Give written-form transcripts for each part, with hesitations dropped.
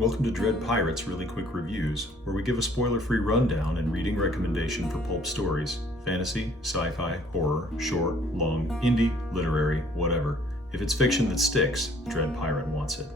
Welcome to Dread Pirates Really Quick Reviews, where we give a spoiler-free rundown and reading recommendation for pulp stories. Fantasy, sci-fi, horror, short, long, indie, literary, whatever. If it's fiction that sticks, Dread Pirate wants it.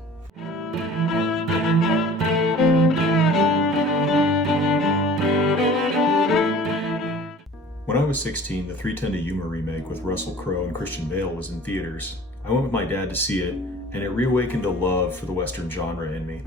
When I was 16, the 310 to Yuma remake with Russell Crowe and Christian Bale was in theaters. I went with my dad to see it, and it reawakened a love for the Western genre in me.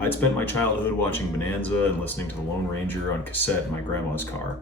I'd spent my childhood watching Bonanza and listening to The Lone Ranger on cassette in my grandma's car.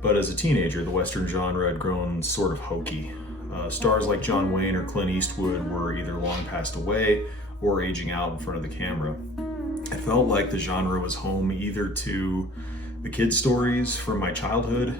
But as a teenager, the Western genre had grown sort of hokey. Stars like John Wayne or Clint Eastwood were either long passed away or aging out in front of the camera. I felt like the genre was home either to the kids' stories from my childhood,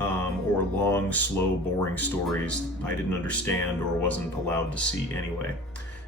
or long, slow, boring stories I didn't understand or wasn't allowed to see anyway.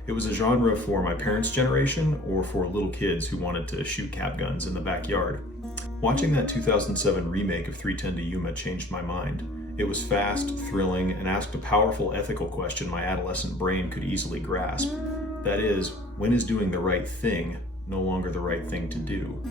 It was a genre for my parents' generation or for little kids who wanted to shoot cap guns in the backyard. Watching that 2007 remake of 310 to Yuma changed my mind. It was fast, thrilling, and asked a powerful ethical question my adolescent brain could easily grasp. That is, when is doing the right thing no longer the right thing to do?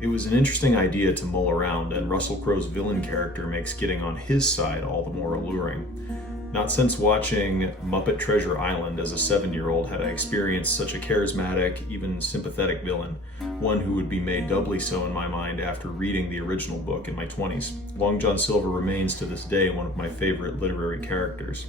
It was an interesting idea to mull around, and Russell Crowe's villain character makes getting on his side all the more alluring. Not since watching Muppet Treasure Island as a 7-year-old had I experienced such a charismatic, even sympathetic villain, one who would be made doubly so in my mind after reading the original book in my 20s. Long John Silver remains to this day one of my favorite literary characters.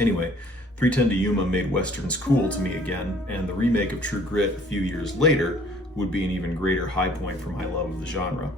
Anyway, 310 to Yuma made Westerns cool to me again, and the remake of True Grit a few years later would be an even greater high point for my love of the genre.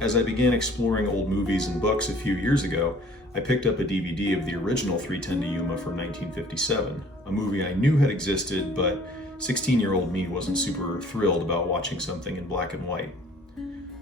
As I began exploring old movies and books a few years ago, I picked up a DVD of the original 310 to Yuma from 1957, a movie I knew had existed, but 16-year-old me wasn't super thrilled about watching something in black and white.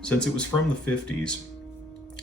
Since it was from the 50s,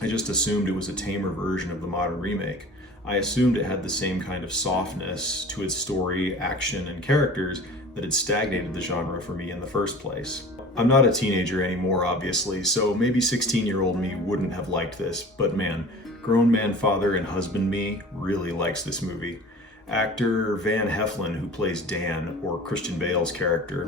I just assumed it was a tamer version of the modern remake. I assumed it had the same kind of softness to its story, action, and characters that had stagnated the genre for me in the first place. I'm not a teenager anymore, obviously, so maybe 16-year-old me wouldn't have liked this, but man, grown man, father, and husband me really likes this movie. Actor Van Heflin, who plays Dan, or Christian Bale's character,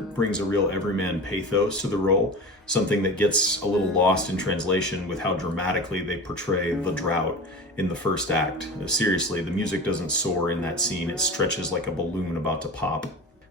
brings a real everyman pathos to the role, something that gets a little lost in translation with how dramatically they portray the drought in the first act. Seriously, the music doesn't soar in that scene, it stretches like a balloon about to pop.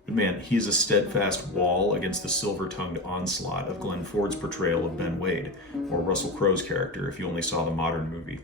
But man, he's a steadfast wall against the silver-tongued onslaught of Glenn Ford's portrayal of Ben Wade, or Russell Crowe's character if you only saw the modern movie.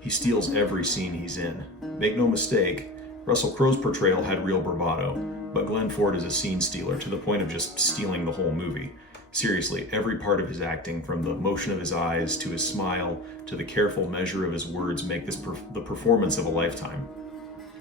He steals every scene he's in. Make no mistake, Russell Crowe's portrayal had real bravado, but Glenn Ford is a scene stealer to the point of just stealing the whole movie. Seriously, every part of his acting, from the motion of his eyes to his smile to the careful measure of his words, make this the performance of a lifetime.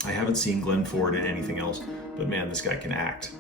I haven't seen Glenn Ford in anything else, but man, this guy can act.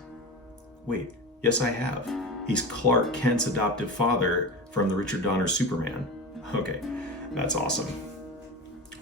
Wait, yes I have. He's Clark Kent's adoptive father from the Richard Donner Superman. Okay, that's awesome.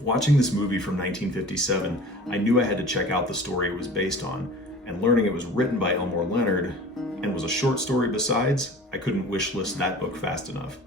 Watching this movie from 1957, I knew I had to check out the story it was based on, and learning it was written by Elmore Leonard and was a short story besides, I couldn't wish list that book fast enough.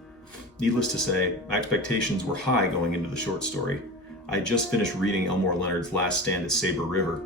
Needless to say, my expectations were high going into the short story. I had just finished reading Elmore Leonard's Last Stand at Saber River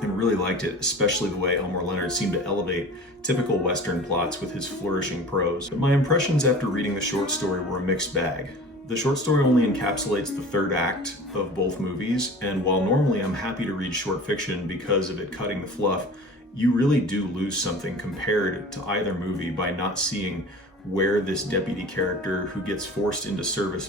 and really liked it, especially the way Elmore Leonard seemed to elevate typical Western plots with his flourishing prose. But my impressions after reading the short story were a mixed bag. The short story only encapsulates the third act of both movies, and while normally I'm happy to read short fiction because of it cutting the fluff, you really do lose something compared to either movie by not seeing where this deputy character who gets forced into service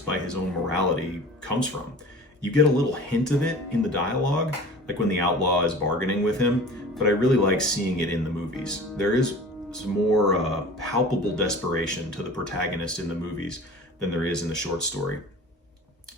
by his own morality comes from. You get a little hint of it in the dialogue, like when the outlaw is bargaining with him, but I really like seeing it in the movies. There is some more palpable desperation to the protagonist in the movies than there is in the short story.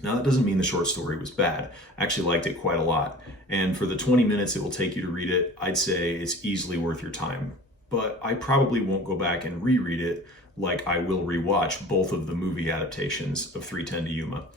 Now that doesn't mean the short story was bad. I actually liked it quite a lot, and for the 20 minutes it will take you to read it, I'd say it's easily worth your time. But I probably won't go back and reread it like I will rewatch both of the movie adaptations of 310 to Yuma.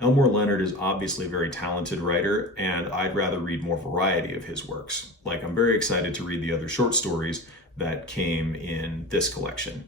Elmore Leonard is obviously a very talented writer, and I'd rather read more variety of his works. Like, I'm very excited to read the other short stories that came in this collection.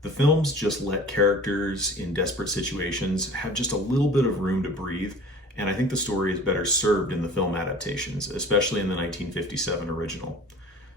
The films just let characters in desperate situations have just a little bit of room to breathe, and I think the story is better served in the film adaptations, especially in the 1957 original.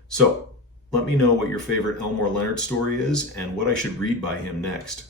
So, Let me know what your favorite Elmore Leonard story is and what I should read by him next.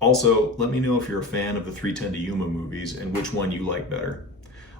Also, let me know if you're a fan of the 310 to Yuma movies and which one you like better.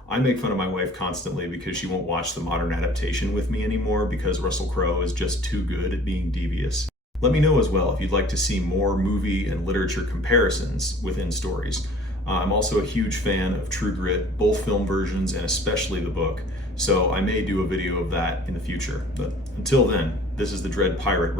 I make fun of my wife constantly because she won't watch the modern adaptation with me anymore because Russell Crowe is just too good at being devious. Let me know as well if you'd like to see more movie and literature comparisons within stories. I'm also a huge fan of True Grit, both film versions and especially the book, so I may do a video of that in the future. But until then, this is the Dread Pirate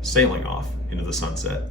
sailing off into the sunset.